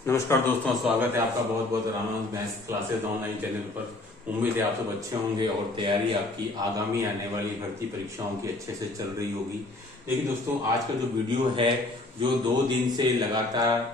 नमस्कार दोस्तों, स्वागत है आपका बहुत बहुत Ramanand maths classes online channel पर। उम्मीद है आप सब अच्छे होंगे और तैयारी आपकी आगामी आने वाली भर्ती परीक्षाओं की अच्छे से चल रही होगी। देखिए दोस्तों, आज का जो वीडियो है, जो 2 दिन से लगातार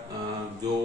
जो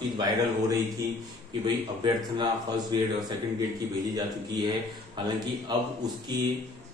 चीज वायरल हो रही थी कि भाई अभ्यर्थना फर्स्ट ग्रेड और सेकंड ग्रेड की भेजी जा चुकी है। हालांकि अब उसकी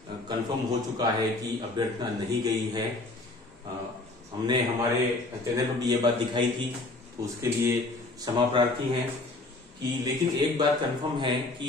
कंफर्म हो चुका है कि अभ्यर्थना नहीं गई है। हमने हमारे चैनल पर भी ये बात दिखाई थी, तो उसके लिए क्षमा प्रार्थी हैं कि लेकिन एक बात कंफर्म है कि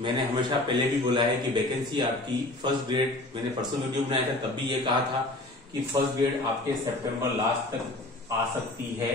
मैंने हमेशा पहले भी बोला है कि वैकेंसी आपकी फर्स्ट ग्रेड, मैंने परसों वीडियो बनाया था तब भी ये कहा था कि फर्स्ट ग्रेड आपके सितंबर लास्ट तक आ सकती है।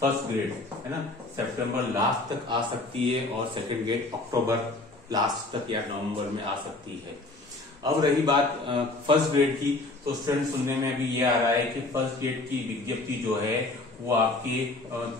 फर्स्ट ग्रेड है ना, सितंबर लास्ट तक आ सकती है और सेकंड ग्रेड अक्टूबर लास्ट तक या नवंबर में आ सकती है। अब रही बात फर्स्ट ग्रेड की, तो स्टूडेंट सुनने में भी ये आ रहा है कि फर्स्ट ग्रेड की विज्ञप्ति जो है वो आपके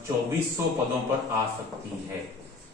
2400 पदों पर आ सकती है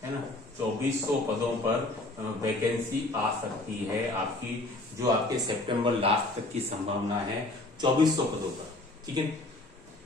ना। 2400 पदों पर वैकेंसी आ सकती है आपकी, जो आपके सितंबर लास्ट तक की संभावना है 2400 पदों पर, ठीक है।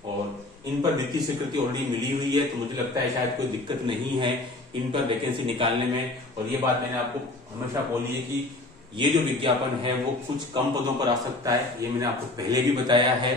और इन पर वित्तीय स्वीकृति ऑलरेडी मिली हुई है, तो मुझे लगता है शायद कोई दिक्कत नहीं है इन पर वैकेंसी निकालने में। और ये बात मैंने आपको हमेशा बोली है कि ये जो विज्ञापन है वो कुछ कम पदों पर आ सकता है, ये मैंने आपको पहले भी बताया है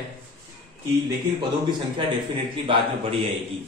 कि लेकिन पदों की संख्या डेफिनेटली बाद में बढ़ी आएगी,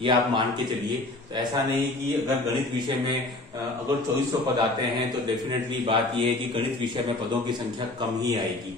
ये आप मान के चलिए। तो ऐसा नहीं कि अगर गणित विषय में अगर 2400 पद आते हैं तो डेफिनेटली बात ये है कि गणित विषय में पदों की संख्या कम ही आएगी।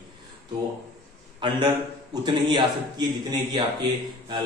तो अंडर उतने ही आ सकती है जितने की आपके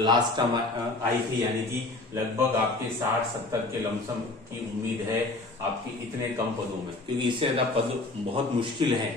लास्ट टाइम आई थी, यानी कि लगभग आपके 60-70 के लमसम की उम्मीद है आपके इतने कम पदों में, क्योंकि इससे ज्यादा पद बहुत मुश्किल है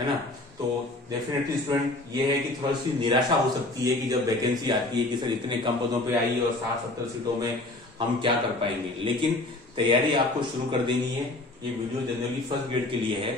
ना। तो डेफिनेटली स्टूडेंट ये है कि थोड़ी सी निराशा हो सकती है कि जब वैकेंसी आती है कि सर इतने कम पदों पे आई और 60-70 सीटों में हम क्या कर पाएंगे। लेकिन तैयारी आपको शुरू कर देनी है। ये वीडियो जनरली फर्स्ट ग्रेड के लिए है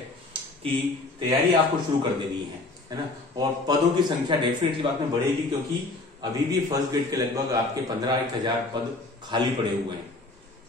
कि तैयारी आपको शुरू कर देनी है ना। और पदों की संख्या डेफिनेटली बाद में बढ़ेगी, क्योंकि अभी भी फर्स्ट ग्रेड के लगभग आपके 15-1000 पद खाली पड़े हुए हैं,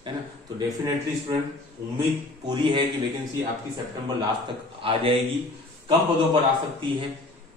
है ना। तो डेफिनेटली स्टूडेंट उम्मीद पूरी है कि वैकेंसी आपकी सितंबर लास्ट तक आ जाएगी। कम पदों पर आ सकती है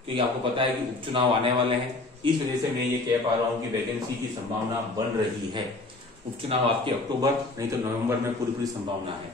क्योंकि आपको पता है कि उपचुनाव आने वाले हैं, इस वजह से मैं ये कह पा रहा हूं कि वैकेंसी की संभावना बन रही है। उपचुनाव आपके अक्टूबर नहीं तो नवंबर में पूरी संभावना है,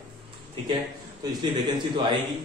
ठीक है। तो इसलिए वैकेंसी तो आएगी,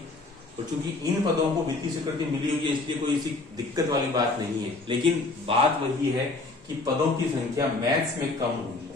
और चूंकि इन पदों को वित्तीय स्वीकृति मिली हुई है इसलिए कोई ऐसी दिक्कत वाली बात नहीं है। लेकिन बात वही है कि पदों की संख्या मैथ्स में कम होगी,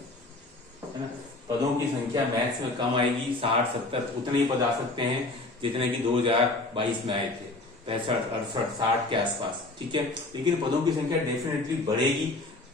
है ना। पदों की संख्या मैथ्स में कम आएगी, 60-70 उतने ही पद आ सकते हैं जितने की 2022 में आए थे, 65-68-60 के आसपास, ठीक है। लेकिन पदों की संख्या डेफिनेटली बढ़ेगी,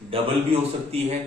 डबल भी हो सकती है।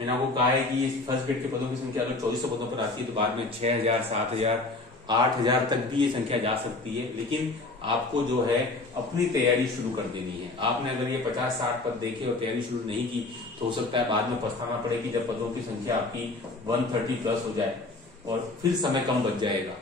मैंने आपको कहा है कि फर्स्ट ग्रेड के पदों की संख्या अगर 2400 पदों पर आती है तो बाद में 6000, 7000, 8000 तक भी ये संख्या जा सकती है। लेकिन आपको जो है अपनी तैयारी शुरू कर देनी है। आपने अगर ये 50-60 पद देखे और तैयारी शुरू नहीं की तो हो सकता है बाद में पछताना पड़े कि जब पदों की संख्या आपकी 130 प्लस हो जाए और फिर समय कम बच जाएगा।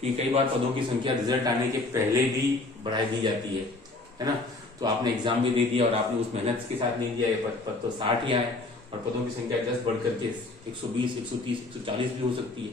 कि कई बार पदों की संख्या रिजल्ट आने के पहले भी बढ़ा दी जाती है ना। तो आपने एग्जाम भी दे दिया और आपने उस मेहनत के साथ नहीं दिया, पद तो 60 ही आए और पदों की संख्या 10 बढ़ करके 120, 130, 140 भी हो सकती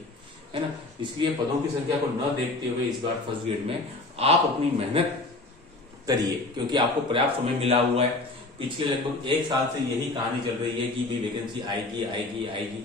है ना। इसलिए पदों की संख्या को न देखते हुए इस बार फर्स्ट ग्रेड में आप अपनी मेहनत करिए, क्योंकि आपको पर्याप्त समय मिला हुआ है। पिछले लगभग 1 साल से यही कहानी चल रही है कि भी वैकेंसी आएगी आएगी आएगी,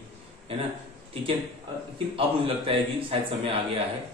है ना, ठीक है। लेकिन अब मुझे लगता है कि शायद समय आ गया है,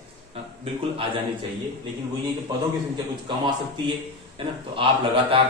बिल्कुल आ जानी चाहिए। लेकिन वही है कि पदों की संख्या कुछ कम आ सकती है ना। तो आप लगातार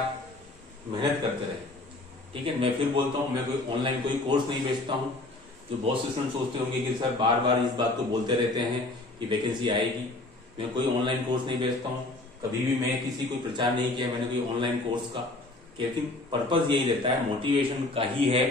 मेहनत करते रहे, ठीक है। मैं फिर बोलता हूँ, मैं कोई ऑनलाइन कोई कोर्स नहीं बेचता हूँ। जो बहुत से स्टूडेंट सोचते होंगे कि सर बार बार इस बात को बोलते रहते हैं कि वैकेंसी आएगी। मैं कोई ऑनलाइन कोर्स नहीं बेचता हूँ, कभी भी मैं किसी कोई प्रचार नहीं किया मैंने कोई ऑनलाइन कोर्स का। लेकिन पर्पज यही रहता है, मोटिवेशन का ही है,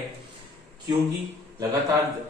क्योंकि लगातार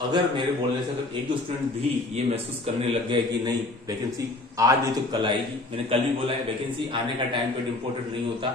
अगर मेरे बोलने से अगर 1-2 स्टूडेंट भी ये महसूस करने लग गए कि नहीं वैकेंसी आज नहीं तो कल आएगी। मैंने कल ही बोला है, वैकेंसी आने का टाइम पीरियड इंपॉर्टेंट नहीं होता,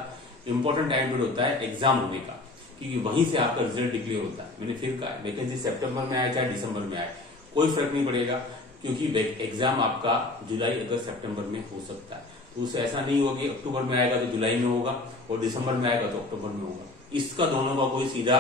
इंपॉर्टेंट टाइम पीरियड होता है एग्जाम होने का, क्योंकि वहीं से आपका रिजल्ट डिक्लेयर होता है। मैंने फिर कहा, वैकेंसी सितंबर में आए चाहे दिसंबर में आए कोई फर्क नहीं पड़ेगा, क्योंकि एग्जाम आपका जुलाई, अगस्त, सितंबर में हो सकता है। तो उससे ऐसा नहीं होगा कि अक्टूबर में आएगा तो जुलाई में होगा और दिसंबर में आएगा तो अक्टूबर में होगा। इसका दोनों का कोई सीधा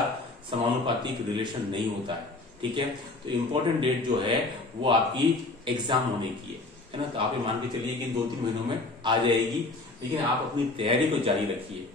समानुपातिक रिलेशन नहीं होता है, ठीक है। तो इम्पोर्टेंट डेट जो है वो आपकी एग्जाम होने की है ना। तो आप ये मान के चलिए कि 2-3 महीनों में आ जाएगी, लेकिन आप अपनी तैयारी को जारी रखिए।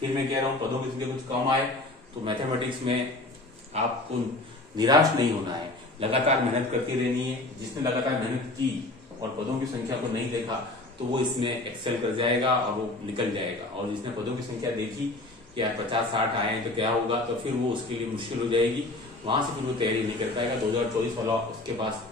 फिर मैं कह रहा हूं पदों की संख्या कुछ कम आए तो मैथमेटिक्स में आपको निराश नहीं होना है, लगातार मेहनत करती रहनी है। जिसने लगातार मेहनत की और पदों की संख्या को नहीं देखा तो वो इसमें एक्सेल कर जाएगा और वो निकल जाएगा। और जिसने पदों की संख्या देखी कि यार 50-60 आए तो क्या होगा, तो फिर वो उसके लिए मुश्किल हो जाएगी, वहां से फिर वो तैयारी नहीं कर पाएगा। 2024 वाला उसके पास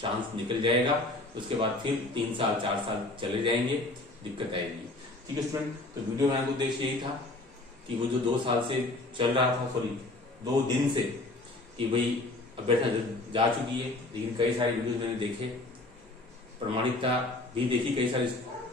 चांस निकल जाएगा, उसके बाद फिर 3 साल 4 साल चले जाएंगे, दिक्कत आएगी। ठीक है स्टूडेंट, तो वीडियो बनाने का उद्देश्य यही था कि वो जो 2 साल से चल रहा था, 2 दिन से, कि भाई अभ्यर्थना जा चुकी है, लेकिन कई सारे वीडियो मैंने देखे, प्रमाणिकता भी देखी कई सारे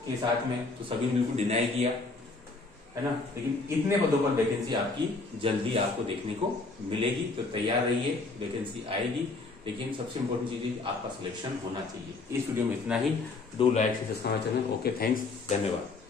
के साथ में, तो सभी ने बिल्कुल डिनाई किया, है ना। लेकिन इतने पदों पर वैकेंसी आपकी जल्दी आपको देखने को मिलेगी, तो तैयार रहिए, वैकेंसी आएगी। लेकिन सबसे इंपॉर्टेंट चीज है आपका सिलेक्शन होना चाहिए। इस वीडियो में इतना ही। Do like, subscribe channel. Okay, thanks, धन्यवाद।